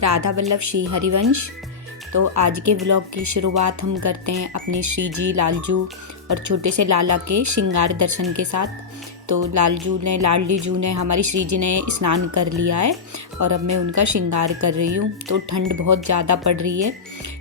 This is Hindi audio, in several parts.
राधा वल्लभ श्री हरिवंश। तो आज के व्लॉग की शुरुआत हम करते हैं अपने श्री जी, लालजू और छोटे से लाला के श्रृंगार दर्शन के साथ। तो लाडली जू ने हमारी श्री जी ने स्नान कर लिया है और अब मैं उनका श्रृंगार कर रही हूँ। तो ठंड बहुत ज़्यादा पड़ रही है,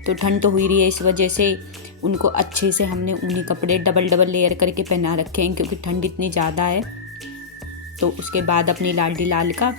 तो ठंड तो हुई रही है, इस वजह से उनको अच्छे से हमने ऊनी कपड़े डबल लेयर करके पहना रखे हैं क्योंकि ठंड इतनी ज़्यादा है। तो उसके बाद अपनी लाडली लाल का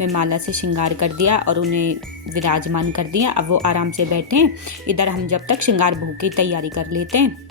मैं माला से श्रृंगार कर दिया और उन्हें विराजमान कर दिया। अब वो आराम से बैठे हैं। इधर हम जब तक श्रृंगार भोग की तैयारी कर लेते हैं।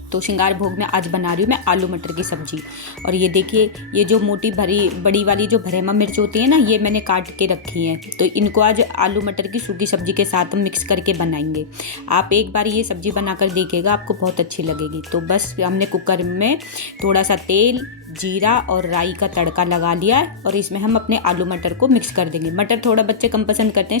तो श्रृंगार भोग में आज बना रही हूँ मैं आलू मटर की सब्जी। और ये देखिए, ये जो मोटी बड़ी वाली जो भरेमा मिर्च होती है ना, ये मैंने काट के रखी है। तो इनको आज आलू मटर की सूखी सब्जी के साथ हम मिक्स करके बनाएंगे। आप एक बार ये सब्जी बनाकर देखिएगा, आपको बहुत अच्छी लगेगी। तो बस हमने कुकर में थोड़ा सा तेल, जीरा और राई का तड़का लगा लिया है और इसमें हम अपने आलू मटर को मिक्स कर देंगे। मटर थोड़ा बच्चे कम पसंद करते हैं,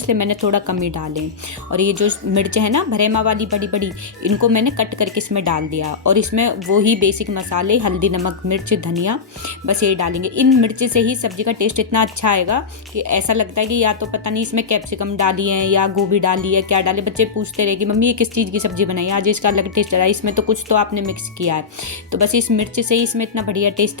इसलिए मैंने थोड़ा कम ही डाले। और ये जो मिर्च है ना भरेमा वाली बड़ी, इनको मैंने कट करके इसमें डाल दिया। और इसमें वो ही बेसिक मसाले, हल्दी, नमक, मिर्च, धनिया, बस ये डालेंगे। इन मिर्च से ही सब्जी का टेस्ट इतना अच्छा आएगा कि ऐसा लगता है कि या तो पता नहीं इसमें कैप्सिकम डाली है या गोभी डाली है, क्या डाले। बच्चे पूछते रहे कि मम्मी ये किस चीज़ की सब्जी बनाई, आज इसका अलग टेस्ट आ रहा है, इसमें तो कुछ तो आपने मिक्स किया है। तो बस इस मिर्च से ही इसमें इतना बढ़िया टेस्ट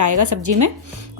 आएगा सब्जी में।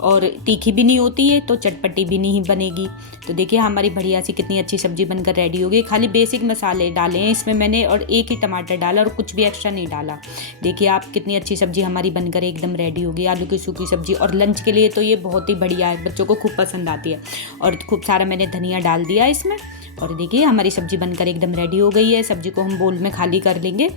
और तीखी भी नहीं होती है तो चटपटी भी नहीं बनेगी। तो देखिए हमारी बढ़िया सी कितनी अच्छी सब्जी बनकर रेडी हो गई। खाली बेसिक मसाले डाले हैं इसमें मैंने और एक ही टमाटर डाला और कुछ भी एक्स्ट्रा नहीं डाला। देखिए आप कितनी अच्छी सब्जी हमारी बनकर एकदम रेडी हो गई, आलू की सूखी सब्जी। और लंच के लिए तो ये बहुत ही बढ़िया है, बच्चों को खूब पसंद आती है। और खूब सारा मैंने धनिया डाल दिया इसमें। और देखिए हमारी सब्जी बनकर एकदम रेडी हो गई है। सब्जी को हम बोल में खाली कर लेंगे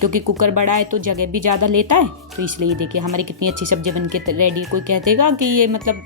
क्योंकि कुकर बड़ा है तो जगह भी ज़्यादा लेता है। तो इसलिए देखिए हमारी कितनी अच्छी सब्जी बनकर रेडी। कोई कह देगा कि ये मतलब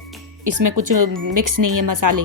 इसमें कुछ मिक्स नहीं है मसाले,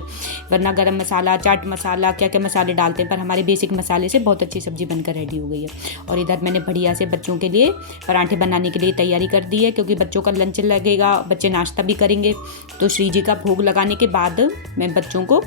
वरना गरम मसाला, चाट मसाला, क्या क्या मसाले डालते हैं, पर हमारे बेसिक मसाले से बहुत अच्छी सब्जी बनकर रेडी हो गई है। और इधर मैंने बढ़िया से बच्चों के लिए पराठे बनाने के लिए तैयारी कर दी है क्योंकि बच्चों का लंच लगेगा, बच्चे नाश्ता भी करेंगे। तो श्री जी का भोग लगाने के बाद मैं बच्चों को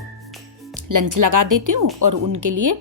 लंच लगा देती हूँ और उनके लिए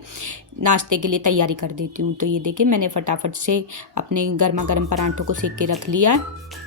नाश्ते के लिए तैयारी कर देती हूँ। तो ये देखिए मैंने फटाफट से अपने गर्मा गर्म पराठों को सेक के रख लिया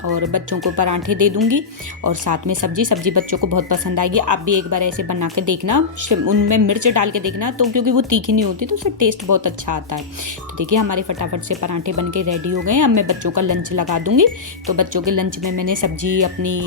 और बच्चों को पराठे दे दूँगी और साथ में सब्जी बच्चों को बहुत पसंद आएगी। आप भी एक बार ऐसे बना के देखना, उनमें मिर्च डाल के देखना, तो क्योंकि वो तीखी नहीं होती तो उससे टेस्ट बहुत अच्छा आता है। तो देखिए हमारे फटाफट से पराठे बन के रेडी हो गए। अब मैं बच्चों का लंच लगा दूँगी। तो बच्चों के लंच में मैंने सब्जी अपनी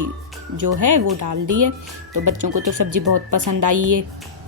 जो है वो डाल दी है। तो बच्चों को तो सब्जी बहुत पसंद आई है,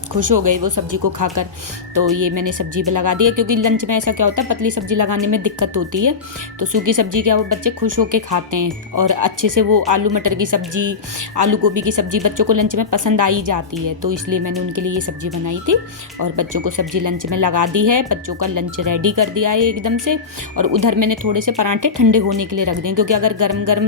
खुश हो गए वो सब्जी को खाकर। तो ये मैंने सब्जी पे लगा दिया क्योंकि लंच में ऐसा क्या होता है, पतली सब्जी लगाने में दिक्कत होती है। तो सूखी सब्जी क्या वो बच्चे खुश होकर खाते हैं और अच्छे से वो आलू मटर की सब्जी, आलू गोभी की सब्जी बच्चों को लंच में पसंद आई जाती है। तो इसलिए मैंने उनके लिए ये सब्जी बनाई थी और बच्चों को सब्जी लंच में लगा दी है। बच्चों का लंच रेडी कर दिया है एकदम से। और उधर मैंने थोड़े से पराठे ठंडे होने के लिए रख दें क्योंकि अगर गर्म गर्म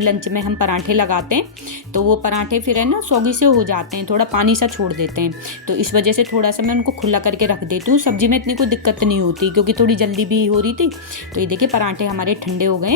लंच में हम पराठे लगाते हैं तो वो पराठे फिर है ना सौगी से हो जाते हैं, थोड़ा पानी सा छोड़ देते हैं। तो इस वजह से थोड़ा सा मैं उनको खुला करके रख देती हूँ। सब्जी में इतनी कोई दिक्कत नहीं होती क्योंकि थोड़ी जल्दी भी हो रही थी। तो ये देखिए पराठे हमारे ठंडे हो गए।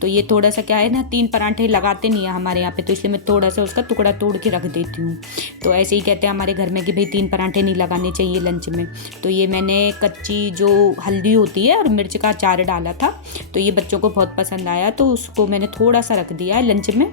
तो ये थोड़ा सा क्या है ना, 3 पराठे लगाते नहीं है हमारे यहाँ पे, तो इसलिए मैं थोड़ा सा उसका टुकड़ा तोड़ के रख देती हूँ। तो ऐसे ही कहते हैं हमारे घर में कि भाई 3 पराठे नहीं लगाने चाहिए लंच में। तो ये मैंने कच्ची जो हल्दी होती है और मिर्च का अचार डाला था, तो ये बच्चों को बहुत पसंद आया तो उसको मैंने थोड़ा सा रख दिया है लंच में।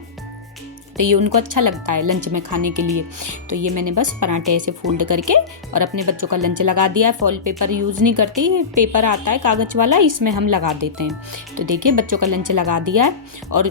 तो ये उनको अच्छा लगता है लंच में खाने के लिए। तो ये मैंने बस पराठे ऐसे फोल्ड करके और अपने बच्चों का लंच लगा दिया है। फॉइल पेपर यूज़ नहीं करती, पेपर आता है कागज़ वाला, इसमें हम लगा देते हैं। तो देखिए बच्चों का लंच लगा दिया है। और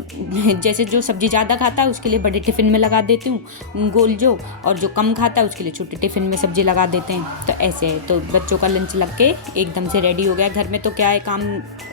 जैसे जो सब्ज़ी ज़्यादा खाता है उसके लिए बड़े टिफ़िन में लगा देती हूँ गोल जो, और जो कम खाता है उसके लिए छोटे टिफ़िन में सब्ज़ी लगा देते हैं। तो ऐसे है। तो बच्चों का लंच लग के एकदम से रेडी हो गया। घर में तो क्या है, काम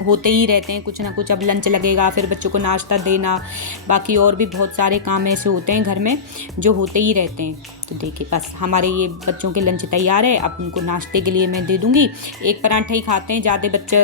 होते ही रहते हैं कुछ ना कुछ। अब लंच लगेगा, फिर बच्चों को नाश्ता देना, बाकी और भी बहुत सारे काम ऐसे होते हैं घर में जो होते ही रहते हैं। तो देखिए बस हमारे ये बच्चों के लंच तैयार है। अब उनको नाश्ते के लिए मैं दे दूँगी। एक पराठा ही खाते हैं, ज़्यादा बच्चे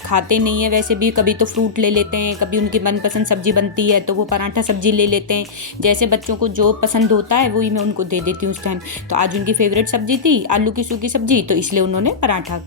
खाते नहीं है। वैसे भी कभी तो फ्रूट ले लेते हैं, कभी उनकी मनपसंद सब्जी बनती है तो वो पराठा सब्जी ले लेते हैं। जैसे बच्चों को जो पसंद होता है वही मैं उनको दे देती हूँ उस टाइम। तो आज उनकी फेवरेट सब्जी थी आलू की सूखी सब्जी, तो इसलिए उन्होंने पराठा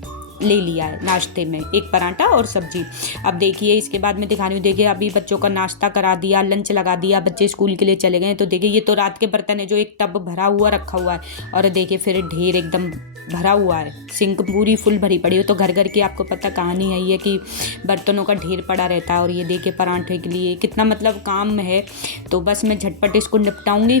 ले लिया है नाश्ते में, एक पराठा और सब्जी। अब देखिए इसके बाद मैं दिखा रही हूँ। देखिए अभी बच्चों का नाश्ता करा दिया, लंच लगा दिया, बच्चे स्कूल के लिए चले गए। तो देखिए ये तो रात के बर्तन है जो एक टब भरा हुआ रखा हुआ है और देखिए फिर ढेर एकदम भरा हुआ है, सिंक पूरी फुल भरी पड़ी है। तो घर घर की आपको पता कहानी है ये कि बर्तनों का ढेर पड़ा रहता है। और ये देखिए पराठे के लिए कितना मतलब काम है। तो बस मैं झटपट इसको निपटाऊंगी।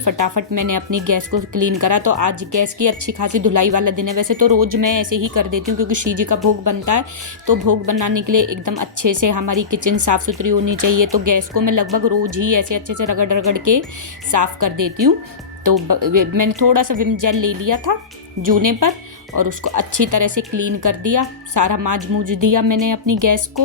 फटाफट मैंने अपनी गैस को क्लीन करा। तो आज गैस की अच्छी खासी धुलाई वाला दिन है। वैसे तो रोज़ मैं ऐसे ही कर देती हूँ क्योंकि शिव जी का भोग बनता है। तो भोग बनाने के लिए एकदम अच्छे से हमारी किचन साफ़ सुथरी होनी चाहिए। तो गैस को मैं लगभग रोज़ ही ऐसे अच्छे से रगड़ रगड़ के साफ़ कर देती हूँ। तो मैंने थोड़ा सा विम जेल ले लिया था जूने पर और उसको अच्छी तरह से क्लीन कर दिया। सारा मांज मूज दिया मैंने अपनी गैस को।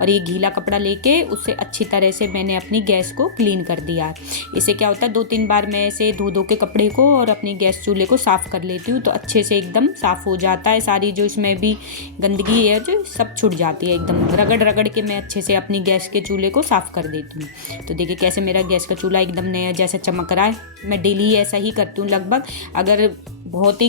और ये गीला कपड़ा लेके उससे अच्छी तरह से मैंने अपनी गैस को क्लीन कर दिया। इससे क्या होता है 2-3 बार मैं ऐसे धो के कपड़े को और अपनी गैस चूल्हे को साफ़ कर लेती हूँ। तो अच्छे से एकदम साफ़ हो जाता है। सारी जो इसमें भी गंदगी है जो सब छुट जाती है। एकदम रगड़ रगड़ के मैं अच्छे से अपनी गैस के चूल्हे को साफ़ कर देती हूँ। तो देखिए कैसे मेरा गैस का चूल्हा एकदम नया जैसा चमक रहा है। मैं डेली ऐसा ही करती हूँ लगभग। अगर बहुत ही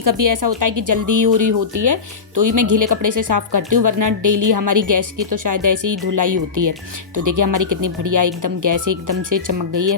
कभी ऐसा होता है कि जल्दी ही हो रही होती है तो ही मैं गीले कपड़े से साफ़ करती हूँ, वरना डेली हमारी गैस की तो शायद ऐसे ही धुलाई होती है। तो देखिए हमारी कितनी बढ़िया एकदम गैस एकदम से चमक गई है।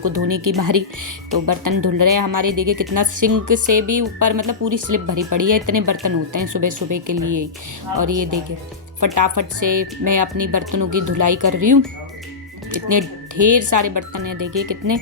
को धोने की बारी। तो बर्तन धुल रहे हैं हमारे। देखिए कितना सिंक से भी ऊपर मतलब पूरी स्लिप भरी पड़ी है। इतने बर्तन होते हैं सुबह सुबह के लिए। और ये देखिए फटाफट से मैं अपनी बर्तनों की धुलाई कर रही हूँ। इतने ढेर सारे बर्तन हैं देखिए कितने।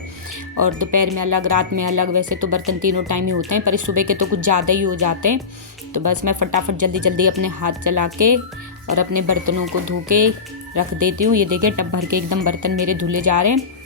और दोपहर में अलग, रात में अलग। वैसे तो बर्तन तीनों टाइम ही होते हैं पर इस सुबह के तो कुछ ज़्यादा ही हो जाते हैं। तो बस मैं फटाफट जल्दी जल्दी अपने हाथ चला के और अपने बर्तनों को धो के रख देती हूँ। ये देखिए टब भर के एकदम बर्तन मेरे धुले जा रहे हैं।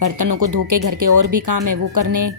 बर्तनों को धो के घर के और भी काम है वो करने।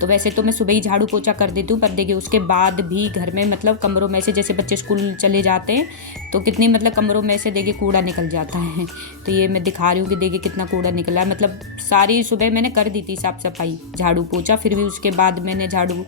तो वैसे तो मैं सुबह ही झाड़ू पोछा कर देती हूँ पर देखिए उसके बाद भी घर में मतलब कमरों में से, जैसे बच्चे स्कूल चले जाते हैं तो कितनी मतलब कमरों में से देखिए कूड़ा निकल जाता है। तो ये मैं दिखा रही हूँ कि देखिए कितना कूड़ा निकला है। मतलब सारी सुबह मैंने कर दी थी साफ़ सफाई झाड़ू पोछा, फिर भी उसके बाद मैंने झाड़ू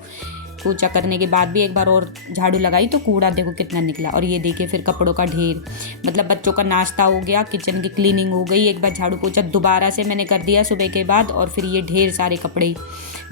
पोछा करने के बाद भी एक बार और झाड़ू लगाई तो कूड़ा देखो कितना निकला। और ये देखिए फिर कपड़ों का ढेर, मतलब बच्चों का नाश्ता हो गया, किचन की क्लीनिंग हो गई, एक बार झाड़ू पोछा दोबारा से मैंने कर दिया सुबह के बाद। और फिर ये ढेर सारे कपड़े,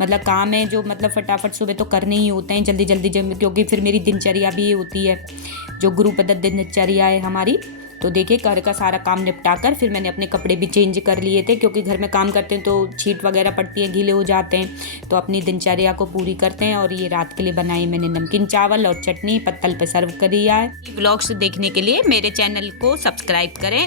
मतलब काम है जो मतलब फटाफट सुबह तो करने ही होते हैं जल्दी जल्दी क्योंकि फिर मेरी दिनचर्या भी ये होती है जो गुरुपदत्त दिनचर्या है हमारी। तो देखिए घर का सारा काम निपटा कर फिर मैंने अपने कपड़े भी चेंज कर लिए थे क्योंकि घर में काम करते हैं तो छींट वगैरह पड़ती है, गीले हो जाते हैं। तो अपनी दिनचर्या को पूरी करते हैं। और ये रात के लिए बनाई मैंने नमकीन चावल और चटनी पत्तल पे सर्व कर दिया है। व्लॉग्स देखने के लिए मेरे चैनल को सब्सक्राइब करें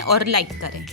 और लाइक करें।